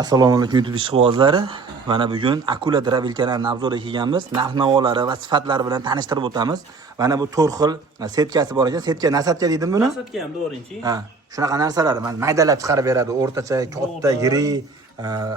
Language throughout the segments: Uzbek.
Assalomu alaykum YouTube ishqibozlari. Mana bugun Akula Drabilkalarning nabzoriga kelganmiz. Narx-navolari va sifatlari bilan tanishtirib o'tamiz. Mana bu 4 xil setkasi bor ekan. Setka nasatka deydimi buni? Nasatka ham to'g'rinchi. Ha, shunaqa narsalar mana maydalab chiqarib beradi. O'rtacha, katta, yirik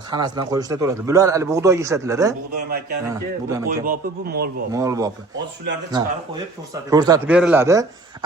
hammasidan qo'yishda turadi. Bular hali bug'doyga ishlatiladi. Bug'doy makaniki, bu qo'y bopi, bu mol bopi. Mol bopi. Hozir shularni chiqarib qo'yib ko'rsatib beriladi.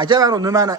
Aka, mana nimani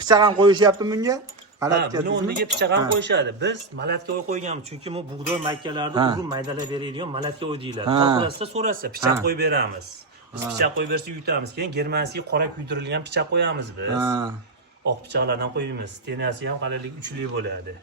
pichoq ham qo'yishyapti bunga? Buni o'rniga pichoq ham qo'yishadi. Biz malatka o'y qo'yganmiz, chunki bu bug'doy makkalarda urib maydalab beradigan malatka o'y deyiladi. Xohlasa, so'rasa pichoq qo'yib beramiz. Biz pichoq qo'yib bersa yutamiz. Keyin germanskiy qora kuydirilgan pichoq qo'yamiz biz. Oq pichoqlardan qo'yamiz. Tenasi ham qalinlik uchli bo'ladi.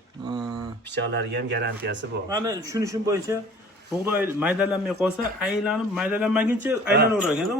Pichoqlarga ham garantiyasi bor. Mana tushunishim bo'yicha bug'doy maydalanmay qolsa, aylanib maydalanmaguncha aylanaverar ekan-da,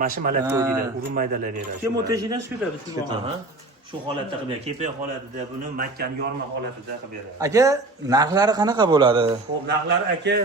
mana shu malatka o'y deyiladi. Urib maydalab beradi. Keyin u teshidan chiqib ketadi. Shu holatda qilib beradi. Kepak holatida, buni makkani yorma holatida qilib beradi. Aka, narxlari qanaqa bo'ladi? Xo'p, narxlari aka,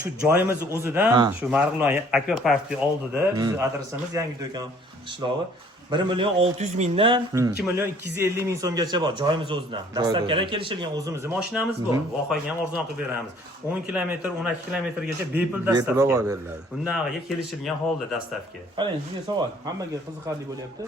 shu joyimiz o'zidan, shu Marg'ilon Akvaparkning oldida, bizning adresimiz Yangi do'kon qishlog'i 1.600.000 mingdan 2.250.000 ming so'mgacha bor joyimiz o'zidan. Dastlabkilar kelishilgan o'zimizning mashinamiz bor. Voqaga ham arzon qilib beramiz. 10 kilometr, 12 kilometrgacha bepul dastlabki. Bepul beriladi. Bundag'iga kelishilgan holda dastlabki. Qarang, sizga savol, hammaga qiziqarli bo'lyapti.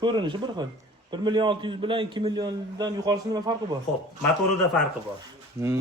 Ko'rinishi bir xil. 1.600.000 bilan 2 milliondan yuqorisi nima farqi bor? Xo'p, motorida farqi bor.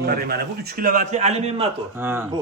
Qarang, mana bu 3 kilovatli alyumin motor. Bu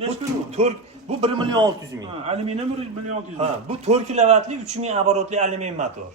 1.600.000. Alyumin 1.600.000. Ha, bu 4 kilovatli 3000 оборотli alyumin motor.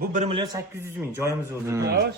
Bu 1.800.000 joyimiz o'zida.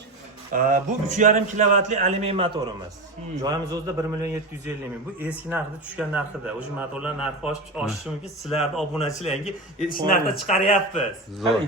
Bu 3.5 kilovatli alyumin motorimiz. Joyimiz o'zida 1.750.000. Bu eski narxda tushgan narxida. O'sha motorlar narxi oshishi mumkin. Sizlarning obunachilarga eski narxda chiqaryapmiz. Zo'r.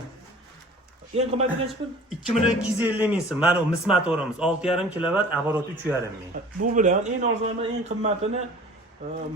Eng qimmati qancha pul? 2.250.000 so'm. Mana bu mis motorimiz 6.5 kilovat, оборот 3.5 ming. Bu bilan eng arzoni, eng qimmatini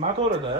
motorida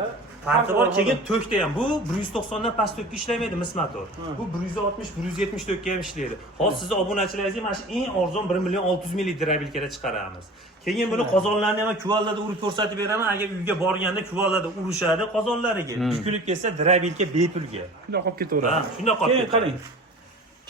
farqi bor. Keyin to'kda ham bu 190 dan past to'kka ishlamaydi mis motor. Bu 160, 170 to'kka ham ishlaydi. Hozir sizni obunachilaringizga mana shu eng arzon 1.600.000 drabilkada chiqaramiz. Keyin buni qozonlarni ham kuvallada urib ko'rsatib beraman. Agar uyga borganda kuvallada urishadi qozonlariga. Bukilib kelsa drabilka bepulga. Shunday qolib ketaveradi. Ha, shunday qolib ketadi. Qarang.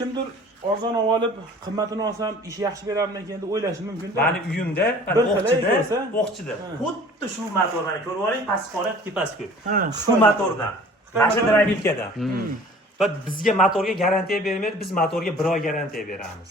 Kimdir arzon olib, qimmatini olsam, ish yaxshi berarmikan deb o'ylashi mumkin-da. Mani uyimda, o'qchida. Xuddi shu motorni ko'rib oling, pastki qora, tepasi ko'p. Shu motordan. Mana shu drabilkadan. Va bizga motorga garantiya bermaydi, biz motorga 1 oy garantiya beramiz.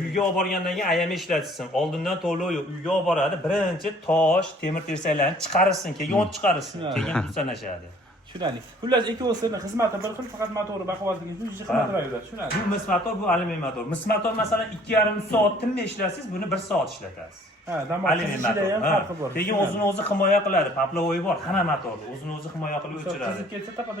Uyga olib borgandan keyin ayam ishlatsin. Oldindan to'lov yo'q. Uyga olib boradi, birinchi tosh, temir tersaklarni chiqarsin, keyin o't chiqarsin, keyin pul sanashadi. Tushunarli. Xullas, ikkovisining xizmati bir xil, faqat motori baquvvatligingiz uchun qimmatroq yuradi. Tushunarli. Bu mis motor, bu alyumin motor. Mis motor masalan 2,5 soat tinmay ishlasangiz, buni 1 soat ishlatasiz. Ha, alyumin motor ham farqi bor. Keyin o'zini himoya qiladi. Paplovoy bor, hamma motorda o'zini himoya qilib o'chiradi. Qizib ketsa tapada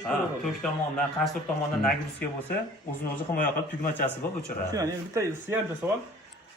shu. To'sh tomonidan, konstru tomonidan nagruska bo'lsa, o'zini himoya qilib tugmachasi bor o'chiradi. Tushunarli. Endi bitta sizga savol.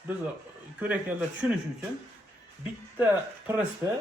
Biz ko'rayotganlar tushunish uchun bitta presda,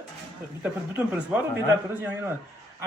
butun pres bor, bitta pres yangi nima?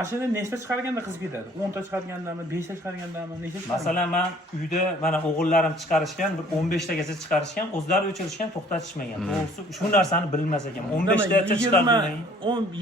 Ashuni nechta chiqarganda qizib ketadi? 10 ta chiqargandami, 5 ta chiqargandami, nechta chiqargan? Masalan, men uyda mana o'g'illarim chiqarishgan, bir 15 tagacha chiqarishgan, o'zlari o'chirishgan, to'xtatishmagan. To'g'risi, shu narsani bilmas ekan. 15 tagacha chiqargan.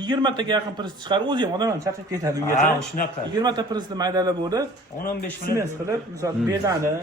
20 taga yaqin pres chiqarib, o'zi ham odam ham charchab ketadi ungacha. Ha, shunaqa. 20 ta presni maydalab bo'lib, 10-15 minut qilib, misol bedani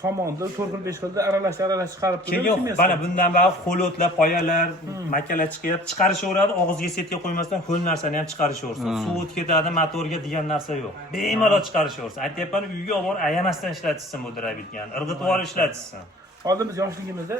somonni 4-5 xilda aralash chiqarib turib, keyin mana bundan ba'zi xo'lotlar, poyalar, makkalar chiqyapti, chiqarishaveradi, og'izga setka qo'ymasdan ho'l narsani ham chiqarishaversin. Suv o'tib ketadi, motorga degan narsa yo'q. Bemalol chiqarishaversin. Aytyapman, uyga olib borib ayamasdan ishlatishsin bu drabilkani, irg'itib olib ishlatishsin. Hozir biz yoshligimizda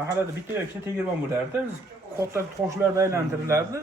mahallada bitta yoki ikkita tegirmon bo'lardi. Biz katta toshlarda aylantirilardi.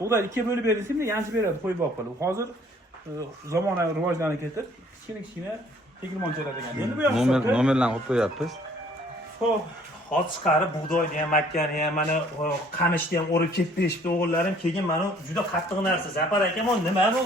Bug'doy ikkiga bo'lib berilsa, yanchib beradi, qo'yib olib qolib. Hozir zamonaviy rivojlanib ketib, kichkina tegirmon keladigan. Endi bu yoqda nomerlarni qo'yib qo'yapmiz. Xo'p, hozir chiqarib bug'doyni ham, makkani ham, mana qamishni ham o'rib kelib berishdi o'g'illarim. Keyin mana juda qattiq narsa. Zafar aka, nima bu?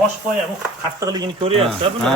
Bosh qo'ya, bu qattiqligini ko'ryapsiz, buni.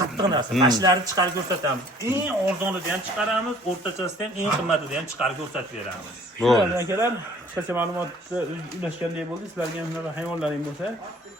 Qattiq narsa. Mashlarni chiqarib ko'rsatamiz. Eng arzonida ham chiqaramiz, o'rtachasida ham, eng qimmatida ham chiqarib ko'rsatib beramiz. Bo'ldi akalar, qisqacha ma'lumotni ulashgandek bo'ldi. Sizlarga ham hayvonlaring bo'lsa,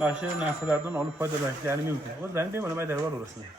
mana shu narsalardan olib foydalanishlaring mumkin. O'zlaring bemalol maydalab olaverasizlar.